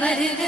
வருக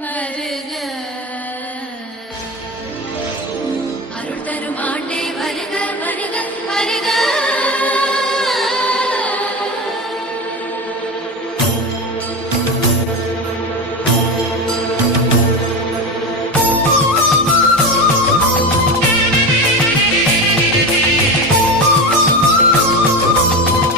வருக அருள் தரும் ஆண்டே வருக வருக வருக.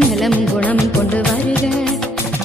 நலம் குணம் கொண்டு வருக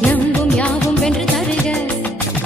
நம்பும் யாவும் வென்று தருக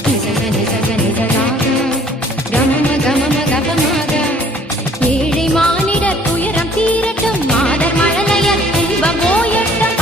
நிசக நிசக நிசகாக கமம கமம கபமாக ஏழை மானிட துயரம் தீரட்டும் மாதர் மழலையர் இன்பம் ஓயட்டும்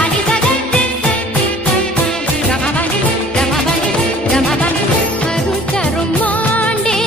அருள் தரும் ஆண்டே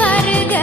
வருக.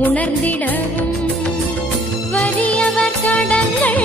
உணர்ந்திடவும் வறியவர் கடன்கள்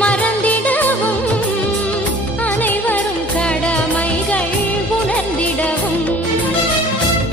மறந்திடவும் அனைவரும் கடமைகள் உணர்ந்திடவும்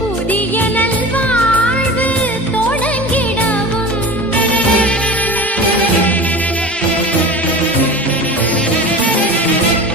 புதிய நல்வாழ்வு தொடங்கிடவும்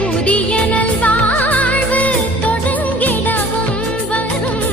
புதிய நல்வாழ்வு தொடங்கிடவும் வரும்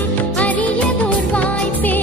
அரியதோர் வாய்ப்பே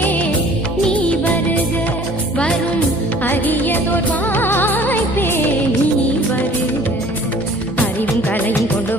வரும் அரியதோர் வாய்ப்பே நீ வருக அறிவும் கலையும் கொண்டு